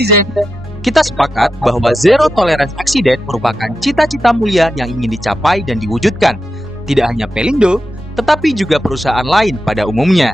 netizen, kita sepakat bahwa zero tolerance accident merupakan cita-cita mulia yang ingin dicapai dan diwujudkan. Tidak hanya Pelindo, tetapi juga perusahaan lain pada umumnya.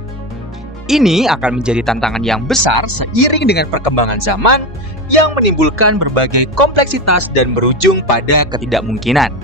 Ini akan menjadi tantangan yang besar seiring dengan perkembangan zaman yang menimbulkan berbagai kompleksitas dan berujung pada ketidakmungkinan.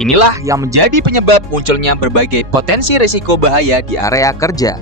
Inilah yang menjadi penyebab munculnya berbagai potensi risiko bahaya di area kerja.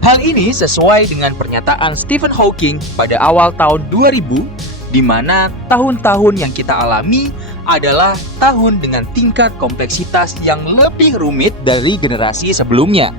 Hal ini sesuai dengan pernyataan Stephen Hawking pada awal tahun 2000, di mana tahun-tahun yang kita alami adalah tahun dengan tingkat kompleksitas yang lebih rumit dari generasi sebelumnya.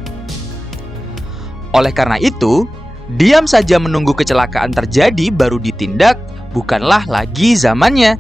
Oleh karena itu, diam saja menunggu kecelakaan terjadi baru ditindak bukanlah lagi zamannya.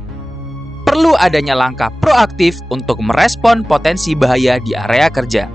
Perlu adanya langkah proaktif untuk merespon potensi bahaya di area kerja.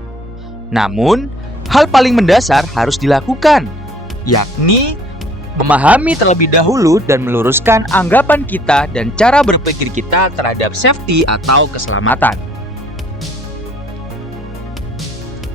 Namun, hal paling mendasar harus dilakukan, yakni memahami terlebih dahulu dan meluruskan anggapan kita dan cara berpikir kita terhadap safety atau keselamatan.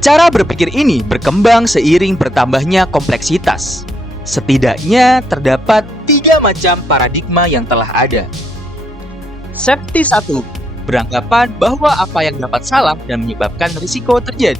Cara berpikir ini berkembang seiring bertambahnya kompleksitas. Setidaknya terdapat 3 macam paradigma yang telah ada. Safety 1, beranggapan bahwa apa yang dapat salah dan menyebabkan risiko terjadi.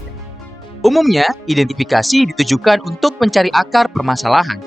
Umumnya, identifikasi ditujukan untuk mencari akar permasalahan.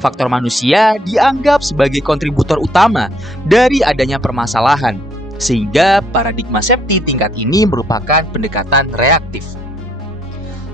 Faktor manusia dianggap sebagai kontributor utama dari adanya permasalahan, sehingga paradigma safety tingkat ini merupakan pendekatan reaktif.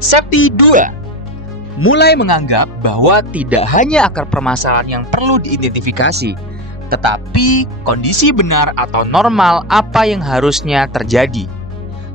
Safety 2, mulai menganggap bahwa tidak hanya akar permasalahan yang perlu diidentifikasi, tetapi kondisi benar atau normal apa yang harusnya terjadi.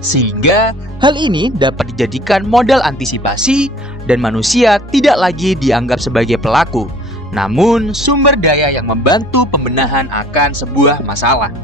Sehingga hal ini dapat dijadikan modal antisipasi dan manusia tidak lagi dianggap sebagai pelaku, namun sumber daya yang membantu pembenahan akan sebuah masalah.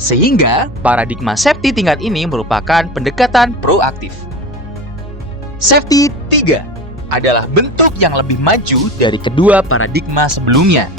Sehingga paradigma safety tingkat ini merupakan pendekatan proaktif. Safety 3 adalah bentuk yang lebih maju dari kedua paradigma sebelumnya,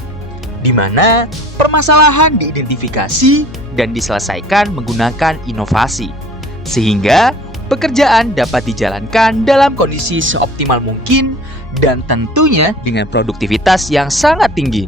di mana permasalahan diidentifikasi dan diselesaikan menggunakan inovasi, sehingga pekerjaan dapat dijalankan dalam kondisi seoptimal mungkin dan tentunya dengan produktivitas yang sangat tinggi.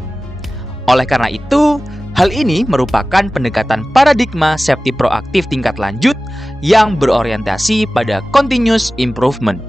Oleh karena itu, hal ini merupakan pendekatan paradigma safety proaktif tingkat lanjut yang berorientasi pada continuous improvement.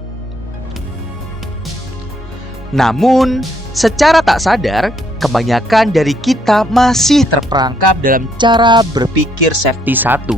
Namun, secara tak sadar, kebanyakan dari kita masih terperangkap dalam cara berpikir safety 1.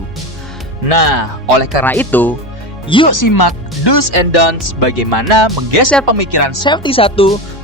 Nah, oleh karena itu, yuk simak do's and don'ts bagaimana menggeser pemikiran safety 1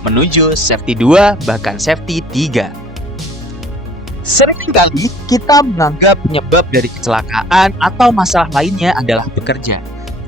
menuju safety 2 bahkan safety 3. Seringkali kita menganggap penyebab dari kecelakaan atau masalah lainnya adalah pekerja.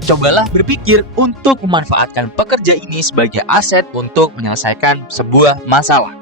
Cobalah berpikir untuk memanfaatkan pekerja ini sebagai aset untuk menyelesaikan sebuah masalah.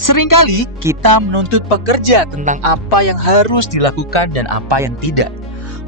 Seringkali kita menuntut pekerja tentang apa yang harus dilakukan dan apa yang tidak.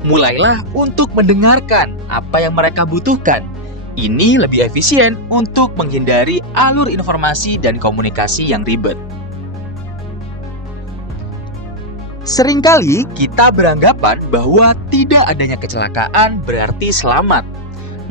Mulailah untuk mendengarkan apa yang mereka butuhkan. Ini lebih efisien untuk menghindari alur informasi dan komunikasi yang ribet. Seringkali kita beranggapan bahwa tidak adanya kecelakaan berarti selamat.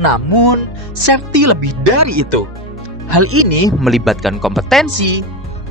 Namun, safety lebih dari itu. Hal ini melibatkan kompetensi,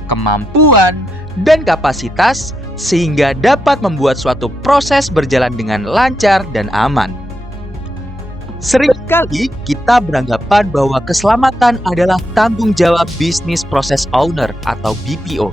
kemampuan, dan kapasitas sehingga dapat membuat suatu proses berjalan dengan lancar dan aman. Seringkali kita beranggapan bahwa keselamatan adalah tanggung jawab Business Process Owner atau BPO.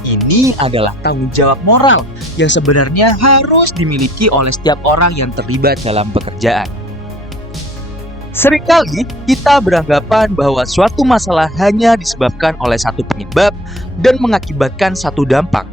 Ini adalah tanggung jawab moral yang sebenarnya harus dimiliki oleh setiap orang yang terlibat dalam pekerjaan. Seringkali kita beranggapan bahwa suatu masalah hanya disebabkan oleh satu penyebab dan mengakibatkan satu dampak.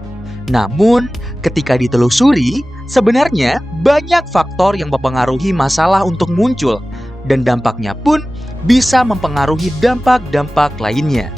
Namun, ketika ditelusuri, sebenarnya banyak faktor yang mempengaruhi masalah untuk muncul, dan dampaknya pun bisa mempengaruhi dampak-dampak lainnya.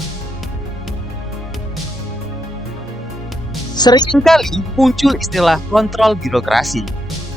Seringkali muncul istilah kontrol birokrasi,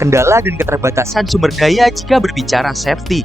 kendala dan keterbatasan sumber daya jika berbicara safety.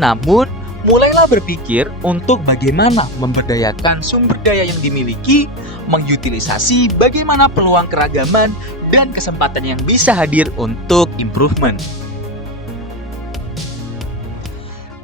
Namun, mulailah berpikir untuk bagaimana memberdayakan sumber daya yang dimiliki, mengutilisasi bagaimana peluang keragaman dan kesempatan yang bisa hadir untuk improvement.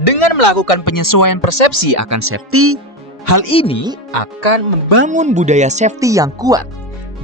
Dengan melakukan penyesuaian persepsi akan safety, Hal ini akan membangun budaya safety yang kuat,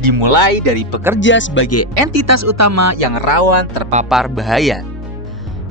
dimulai dari pekerja sebagai entitas utama yang rawan terpapar bahaya.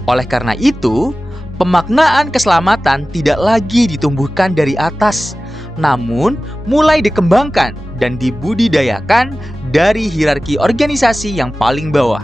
Oleh karena itu, pemaknaan keselamatan tidak lagi ditumbuhkan dari atas, namun mulai dikembangkan dan dibudidayakan dari hierarki organisasi yang paling bawah.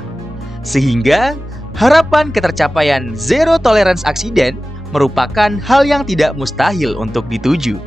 Sehingga harapan ketercapaian zero tolerance accident merupakan hal yang tidak mustahil untuk dituju.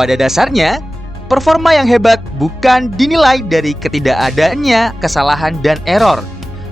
Pada dasarnya, performa yang hebat bukan dinilai dari ketidakadaannya kesalahan dan error.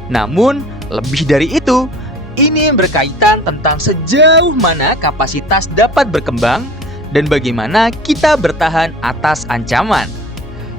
Namun, lebih dari itu, ini berkaitan tentang sejauh mana kapasitas dapat berkembang dan bagaimana kita bertahan atas ancaman.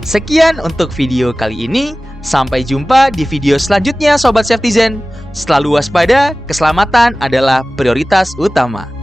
Sekian untuk video kali ini. Sampai jumpa di video selanjutnya Sobat Safetyzen. Selalu waspada, keselamatan adalah prioritas utama.